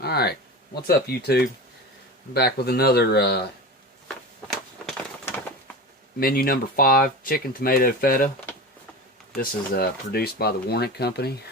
Alright, what's up YouTube? I'm back with another menu number 5, chicken tomato feta. This is produced by the Warnick Company,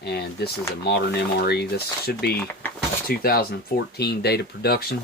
and this is a modern MRE. This should be a 2014 date of production.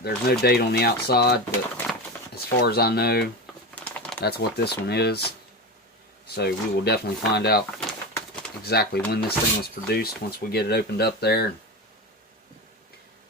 There's no date on the outside, but as far as I know, that's what this one is. So we will definitely find out exactly when this thing was produced once we get it opened up there.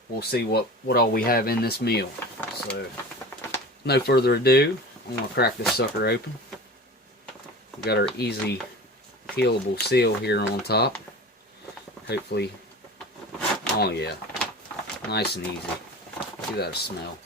We'll see what all we have in this meal. So no further ado, I'm going to crack this sucker open. We've got our easy peelable seal here on top. Hopefully, oh yeah, nice and easy. Give that a smell.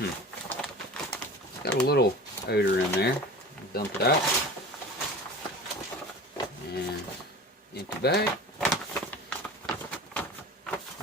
It's got a little odor in there. Dump it out. And empty bag.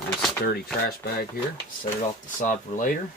Nice sturdy trash bag here. Set it off the side for later.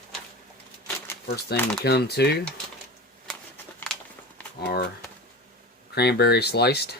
First thing we come to are cranberry sliced.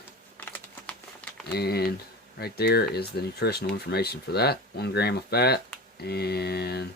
And right there is the nutritional information for that. 1 gram of fat and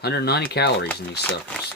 190 calories in these suckers.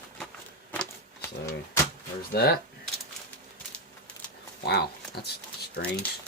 So there's that. Wow, that's strange.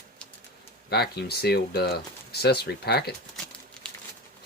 Vacuum sealed accessory packet.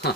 Huh.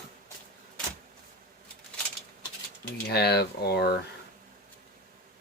We have our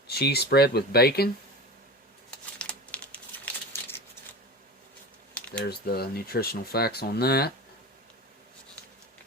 cheese spread with bacon. There's the nutritional facts on that.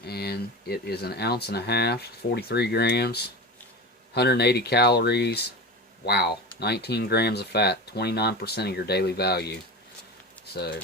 And it is 1.5 ounces, 43 grams, 180 calories. Wow, 19 grams of fat, 29% of your daily value. So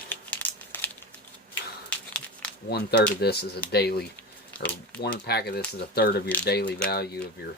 1/3 of this is a daily, or 1 pack of this is 1/3 of your daily value of your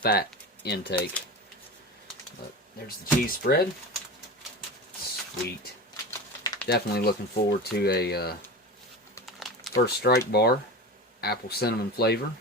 fat intake. But there's the cheese spread. Sweet. Definitely looking forward to a First Strike bar, apple cinnamon flavor,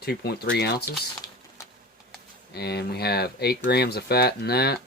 2.3 ounces. And we have 8 grams of fat in that,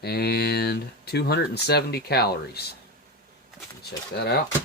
and 270 calories. Check that out.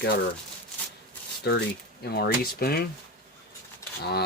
Got our sturdy MRE spoon.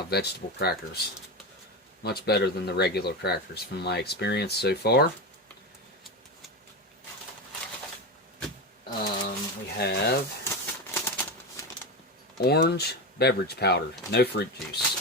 Vegetable crackers. Much better than the regular crackers from my experience so far. We have orange beverage powder, no fruit juice.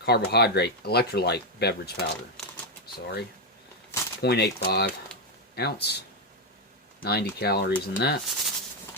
Carbohydrate, electrolyte beverage powder. Sorry. 0.85 ounce. 90 calories in that.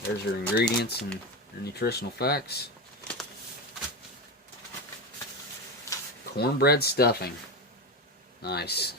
There's your ingredients and your nutritional facts. Cornbread stuffing. Nice.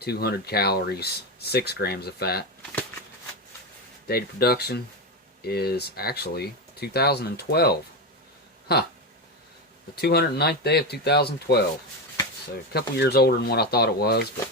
200 calories. 6 grams of fat. Date of production is actually 2012. Huh. The 209th day of 2012. So a couple years older than what I thought it was, but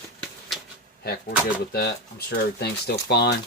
heck, we're good with that. I'm sure everything's still fine.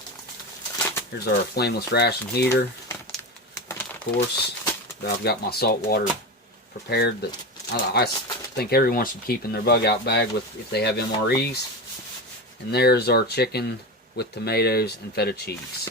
Here's our flameless ration heater. Of course, I've got my salt water prepared that I think everyone should keep in their bug out bag with if they have MREs. And there's our chicken with tomatoes and feta cheese.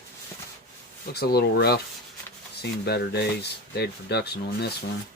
Looks a little rough. Seen better days. Date of production on this one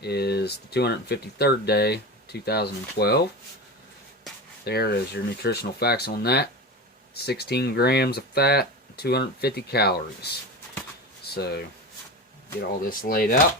is the 253rd day, 2012. There is your nutritional facts on that. 16 grams of fat, 250 calories. So, get all this laid out.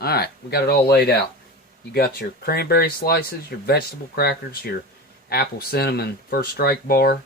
Alright, we got it all laid out. You got your cranberry slices, your vegetable crackers, your apple cinnamon First Strike bar,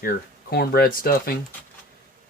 your cornbread stuffing,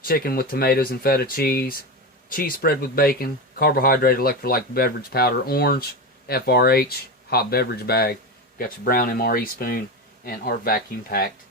chicken with tomatoes and feta cheese, cheese spread with bacon, carbohydrate electrolyte beverage powder, orange, FRH, hot beverage bag, got your brown MRE spoon, and our vacuum packed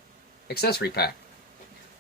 accessory pack.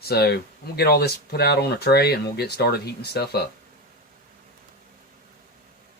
So, I'm going to get all this put out on a tray and we'll get started heating stuff up.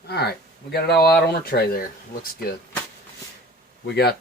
Alright, we got it all out on a tray there. Looks good. We got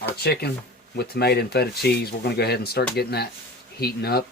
our chicken with tomato and feta cheese. We're going to go ahead and start getting that heating up.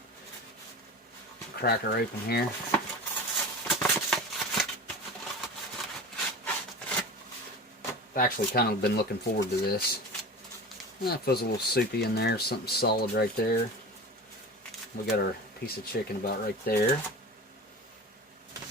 Crack her open here. I've actually kind of been looking forward to this. That feels a little soupy in there, something solid right there. We got our piece of chicken about right there.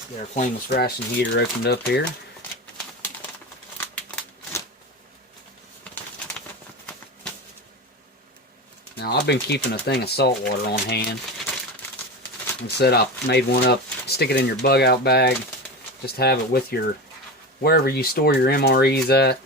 Got our flameless ration heater opened up here. Now I've been keeping a thing of salt water on hand. Instead I made one up, stick it in your bug out bag, just have it with your, wherever you store your MREs at.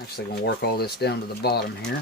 Actually going to work all this down to the bottom here,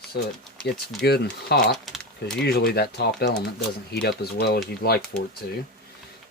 so it gets good and hot, because usually that top element doesn't heat up as well as you'd like for it to.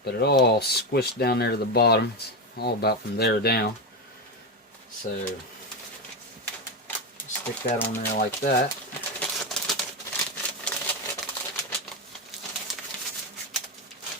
But it all squished down there to the bottom. It's all about from there down. So stick that on there like that.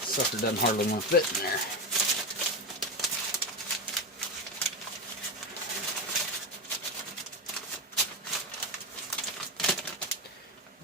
Sucker doesn't hardly want to fit in there.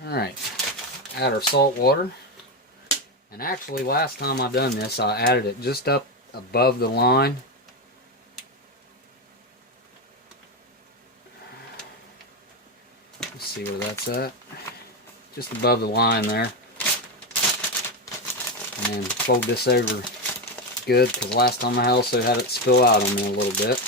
Alright, add our salt water. And actually last time I done this, I added it just up above the line. Let's see where that's at. Just above the line there. And fold this over good, because last time I also had it spill out on me a little bit.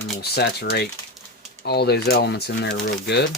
And we'll saturate all those elements in there real good.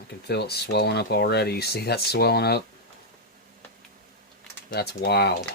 I can feel it swelling up already. You see that swelling up? That's wild.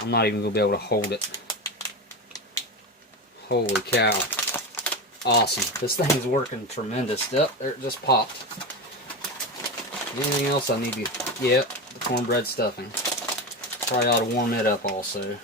I'm not even going to be able to hold it. Holy cow. Awesome. This thing is working tremendous. Yep, there it just popped. Anything else I need to... Yep, the cornbread stuffing. Probably ought to warm it up also.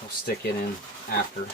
We'll stick it in after.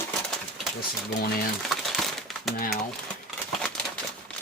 This is going in now.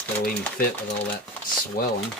It'll even fit with all that swelling.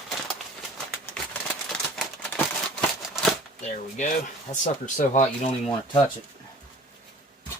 There we go. That sucker's so hot you don't even want to touch it.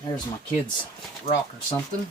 There's my kid's rock or something.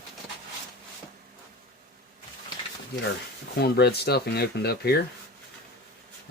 Get our cornbread stuffing opened up here.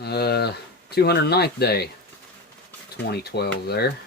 209th day, 2012 there.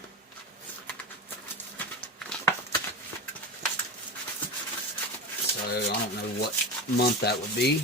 So I don't know what month that would be,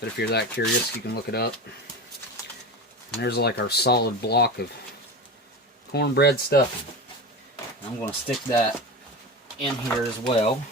but if you're that curious, you can look it up. And there's like our solid block of cornbread stuffing. I'm going to stick that in here as well.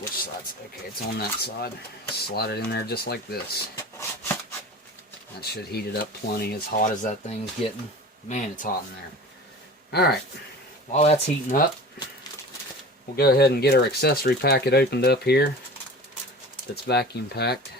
Which side's okay? It's on that side. Slide it in there just like this. That should heat it up plenty, as hot as that thing's getting. Man, it's hot in there. Alright, while that's heating up, we'll go ahead and get our accessory packet opened up here. That's vacuum packed.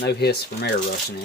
No hiss from air rushing in.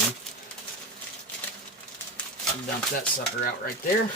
Dump that sucker out right there.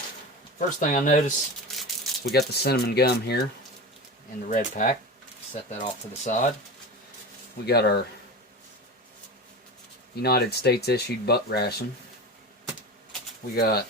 First thing I notice, we got the cinnamon gum here in the red pack. Set that off to the side. We got our United States issued butt ration. We got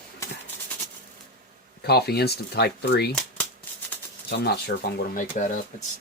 Coffee Instant Type 3, which I'm not sure if I'm going to make that up. It's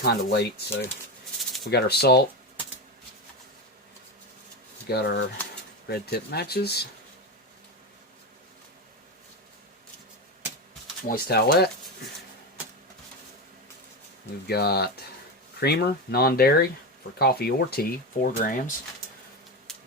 kind of late, so we got our salt. We got our red tip matches. Moist towelette. We've got creamer, non-dairy, for coffee or tea, 4 grams.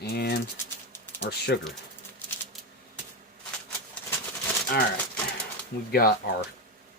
And our sugar. Alright, we've got our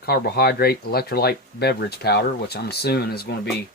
carbohydrate electrolyte beverage powder, which I'm assuming is going to be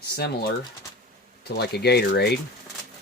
similar to like a Gatorade.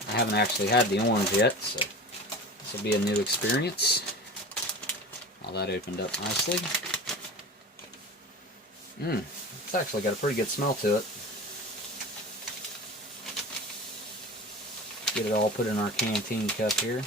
I haven't actually had the orange yet, so this will be a new experience. All that opened up nicely. It's actually got a pretty good smell to it. Get it all put in our canteen cup here.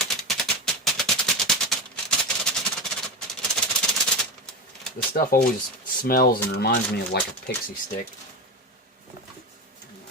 This stuff always smells and reminds me of like a pixie stick.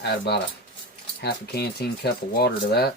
Add about a half a canteen cup of water to that.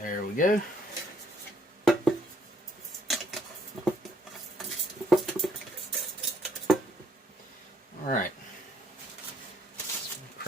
There we go.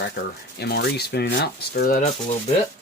crack our MRE spoon out, stir that up a little bit.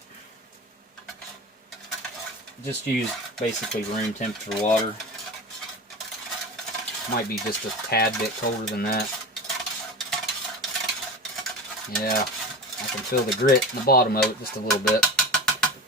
Just use basically room temperature water. Might be just a tad bit colder than that. Yeah, I can feel the grit in the bottom of it just a little bit.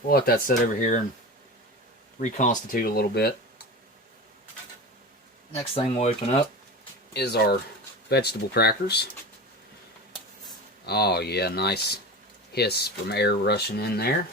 We'll let that sit over here and reconstitute a little bit. Next thing we'll open up is our vegetable crackers. Oh yeah, nice hiss from air rushing in there.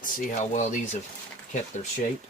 Let's see how well these have kept their shape.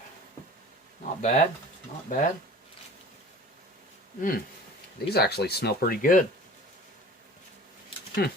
Not bad, not bad. These actually smell pretty good. They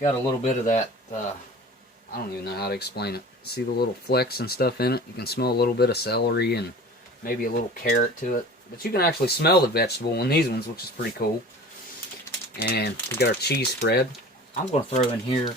got a little bit of that, I don't even know how to explain it. See the little flecks and stuff in it? You can smell a little bit of celery and maybe a little carrot to it. But you can actually smell the vegetable in these ones, which is pretty cool. And we got our cheese spread. I'm going to throw in here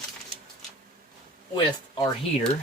with our heater,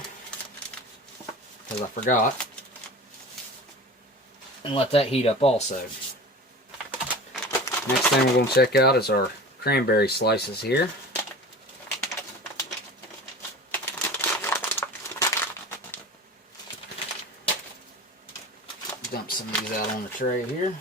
because I forgot. And let that heat up also. Next thing we're going to check out is our cranberry slices here. Dump some of these out on the tray here.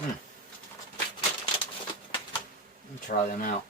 Let me try them out.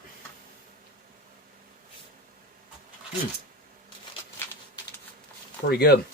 Pretty good.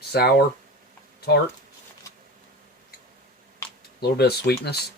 Sour, tart, a little bit of sweetness.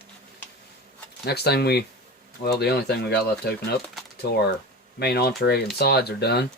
Next thing the only thing we got left to open up until our main entree and sides are done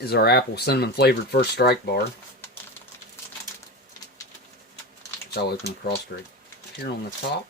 is our apple cinnamon flavored First Strike bar. Which I'll open across right here on the top.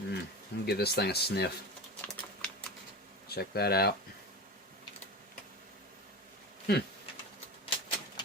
Let me give this thing a sniff. Check that out.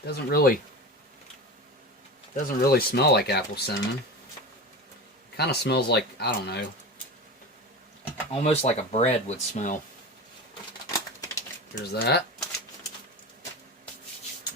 Doesn't really smell like apple cinnamon. Kind of smells like, I don't know, almost like a bread would smell. There's that.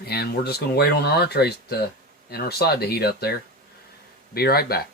And we're just going to wait on our entrees and our side to heat up there. Be right back.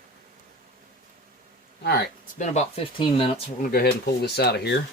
Alright, it's been about 15 minutes. We're going to go ahead and pull this out of here.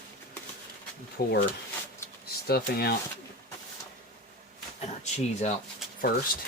And pull our stuffing out and our cheese out first.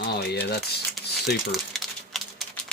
Oh yeah, that's super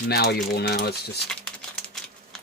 malleable now. It's just,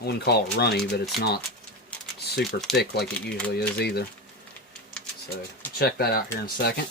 I wouldn't call it runny, but it's not super thick like it usually is either. So, we'll check that out here in a second.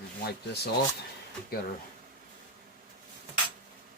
And wipe this off. We've got our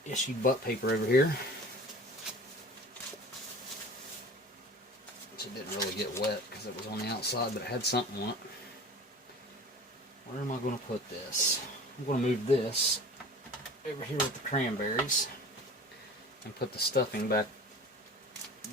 issued butt paper over here. Which it didn't really get wet because it was on the outside, but it had something on it. Where am I going to put this? I'm going to move this over here with the cranberries and put the stuffing back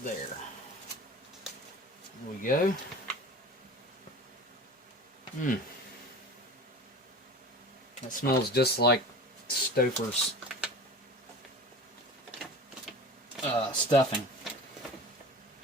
there. There we go. That smells just like Stouffer's stuffing.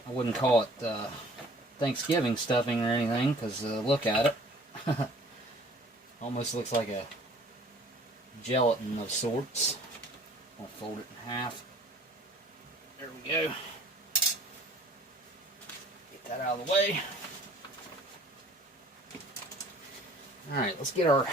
I wouldn't call it Thanksgiving stuffing or anything, because look at it. Almost looks like a gelatin of sorts. I'll fold it in half. There we go. Get that out of the way. Alright, let's get our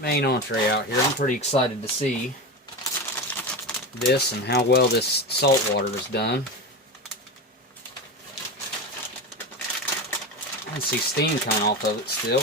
main entree out here. I'm pretty excited to see this and how well this salt water is done. I can see steam coming off of it still.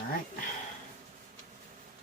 Alright.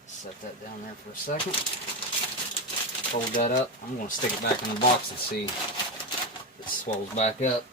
Set that down there for a second. Fold that up. I'm going to stick it back in the box and see if it swells back up.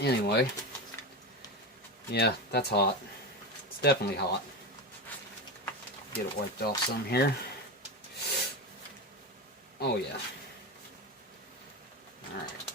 Anyway. Yeah, that's hot. It's definitely hot. Get it wiped off some here. Oh yeah. Alright.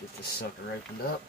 Get this sucker opened up.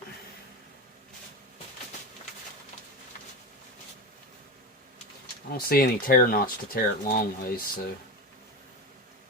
I don't see any tear notch to tear it long ways, so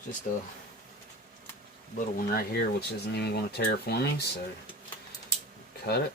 just a little one right here, which isn't even going to tear for me, so cut it.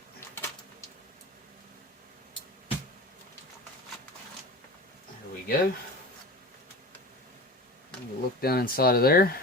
we go. Look down inside of there.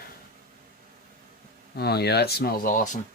Oh yeah, that smells awesome.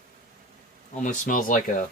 Almost smells like a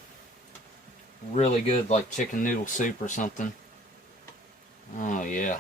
really good like chicken noodle soup or something. Oh yeah.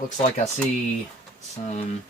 Looks like I see some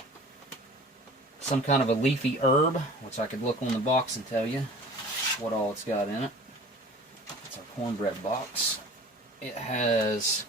kind of a leafy herb, which I could look on the box and tell you what all it's got in it. It's our cornbread box. It has,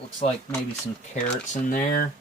looks like maybe some carrots in there.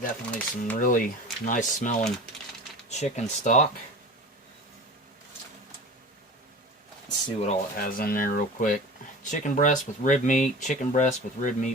Definitely some really nice smelling chicken stock. Let's see what all it has in there real quick. Chicken breast with rib meat,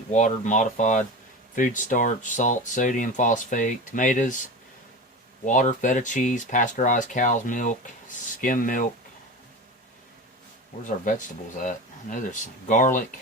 watered, modified, food starch, salt, sodium phosphate, tomatoes, water, feta cheese, pasteurized cow's milk, skim milk. Where's our vegetables at? I know there's garlic,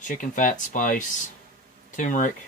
chicken fat spice, turmeric,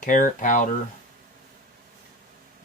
carrot powder,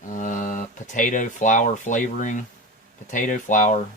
potato flour flavoring, potato flour,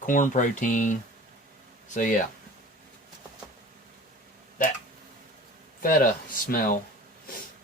corn protein. So yeah, that feta smell,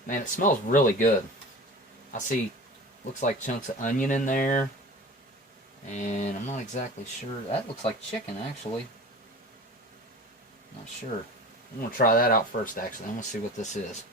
man, it smells really good. I see, looks like chunks of onion in there, and I'm not exactly sure. That looks like chicken, actually. Not sure. I'm going to try that out first, actually. I'm going to see what this is.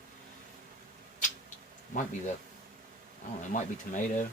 Might be the, I don't know, it might be tomato.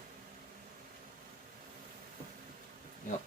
Yep,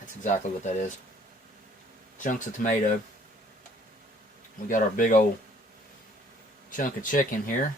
that's exactly what that is. Chunks of tomato. We got our big old chunk of chicken here.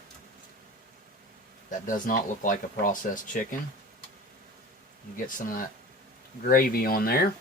That does not look like a processed chicken. You get some of that gravy on there.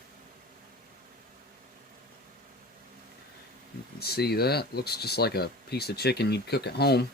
You can see that. Looks just like a piece of chicken you'd cook at home.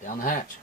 Down the hatch.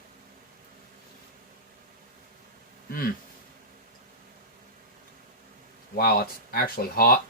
Wow, it's actually hot.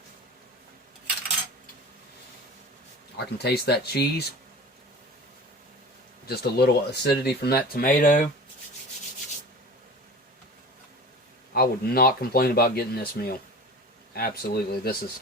I can taste that cheese. Just a little acidity from that tomato. I would not complain about getting this meal. Absolutely. This is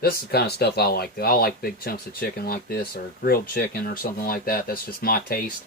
the kind of stuff I like. I like big chunks of chicken like this, or grilled chicken or something like that. That's just my taste.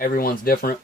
Everyone's different.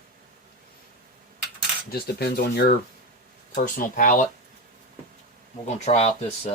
It just depends on your personal palate. We're going to try out this,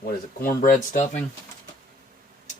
what is it, cornbread stuffing?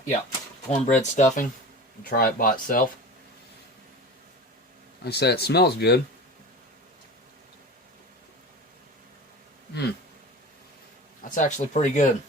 Yeah, cornbread stuffing. And try it by itself. Like I said, it smells good. That's actually pretty good.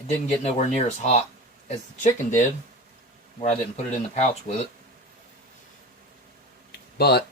It didn't get nowhere near as hot as the chicken did, where I didn't put it in the pouch with it. But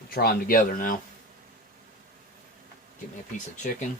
we'll try them together now. Get me a piece of chicken.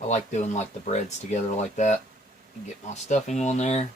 I like doing like the breads together like that. Get my stuffing on there.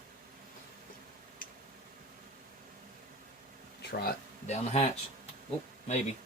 Try it down the hatch. Oh, maybe.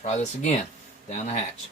Try this again. Down the hatch.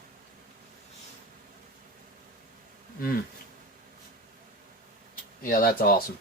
Yeah, that's awesome.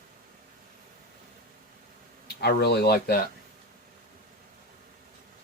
I really like that.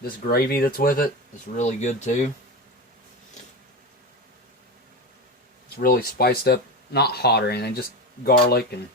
This gravy that's with it is really good too. It's really spiced up. Not hot or anything, just garlic, and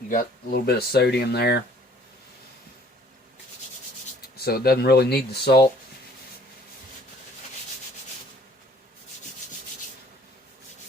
you got a little bit of sodium there. So it doesn't really need the salt.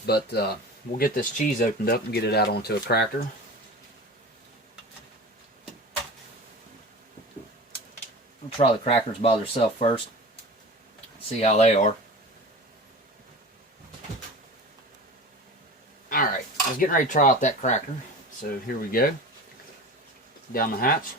But we'll get this cheese opened up and get it out onto a cracker. We'll try the crackers by themselves first. See how they are. Alright, I was getting ready to try out that cracker. So here we go. Down the hatch.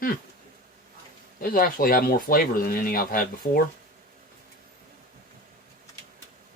These actually have more flavor than any I've had before.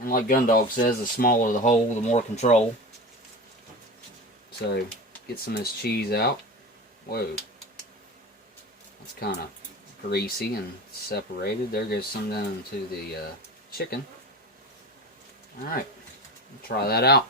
And like Gundog says, the smaller the hole, the more control. So, get some of this cheese out. Whoa. That's kind of greasy and separated. There goes some down into the chicken. Alright, try that out.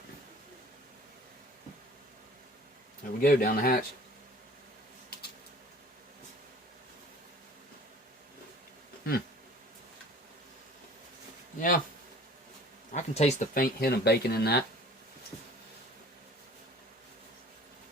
There we go, down the hatch. Yeah, I can taste the faint hint of bacon in that.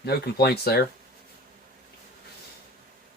No complaints there.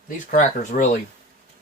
These crackers really,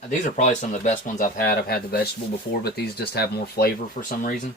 these are probably some of the best ones I've had. I've had the vegetable before, but these just have more flavor for some reason.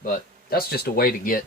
But that's just a way to get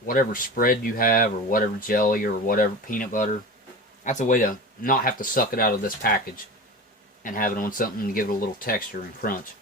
whatever spread you have, or whatever jelly, or whatever peanut butter. That's a way to not have to suck it out of this package and have it on something to give it a little texture and crunch.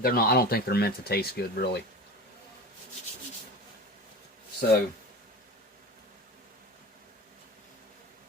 They're not, I don't think they're meant to taste good, really. So,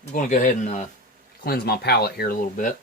I'm going to go ahead and cleanse my palate here a little bit.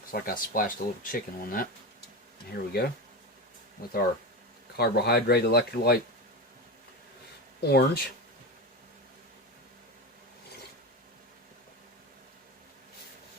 Looks like I splashed a little chicken on that. Here we go. With our carbohydrate electrolyte orange.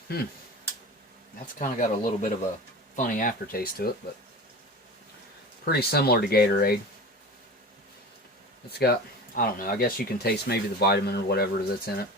That's kind of got a little bit of a funny aftertaste to it, but pretty similar to Gatorade. It's got, I don't know, I guess you can taste maybe the vitamin or whatever that's in it.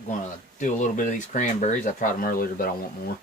I'm going to do a little bit of these cranberries. I tried them earlier, but I want more.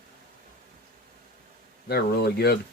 They're really good.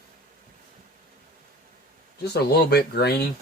Just a little bit grainy,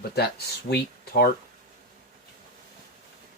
but that sweet tart,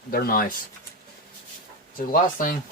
they're nice. So the last thing,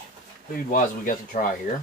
food-wise, we got to try here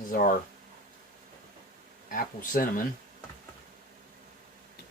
is our apple cinnamon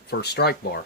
for Strike Bar.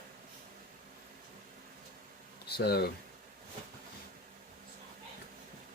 So,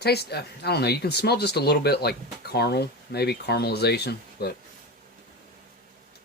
taste, I don't know, you can smell just a little bit like caramel, maybe caramelization, but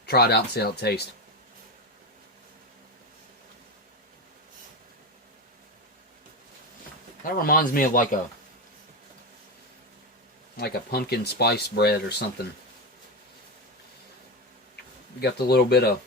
try it out and see how it tastes. That reminds me of like a pumpkin spice bread or something. You got the little bit of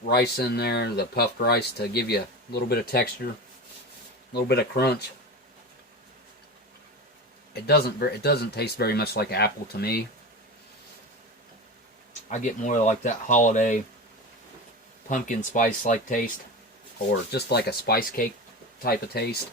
rice in there, the puffed rice, to give you a little bit of texture, a little bit of crunch. It doesn't taste very much like apple to me. I get more like that holiday pumpkin spice like taste, or just like a spice cake type of taste.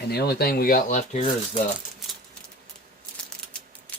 And the only thing we got left here is the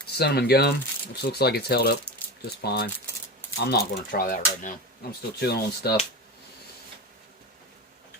cinnamon gum, which looks like it's held up just fine. I'm not going to try that right now. I'm still chewing on stuff.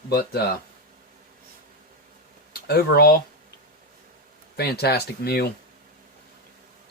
But overall, fantastic meal.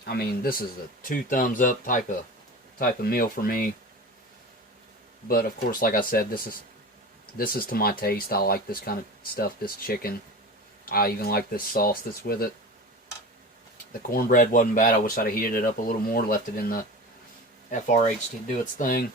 I mean, this is a 2 thumbs up type of meal for me. But of course, like I said, this is to my taste. I like this kind of stuff, this chicken. I even like this sauce that's with it. The cornbread wasn't bad. I wish I'd have heated it up a little more, left it in the FRH to do its thing.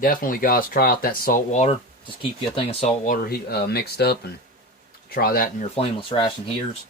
Definitely, guys, try out that salt water. Just keep you a thing of salt water mixed up and try that in your flameless ration heaters,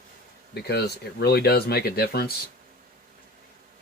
because it really does make a difference.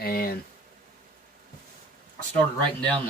And I started writing down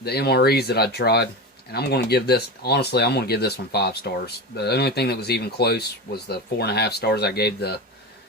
the MREs that I'd tried. And I'm going to give this, honestly, I'm going to give this one 5 stars. The only thing that was even close was the 4.5 stars I gave the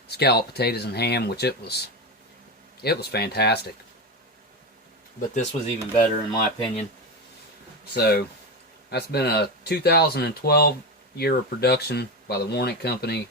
scalloped potatoes and ham, which it was fantastic. But this was even better in my opinion. So, that's been a 2012 year of production by the Warnick Company.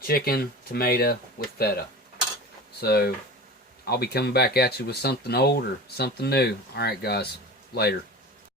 Chicken, tomato with feta. So, I'll be coming back at you with something old or something new. Alright guys, later.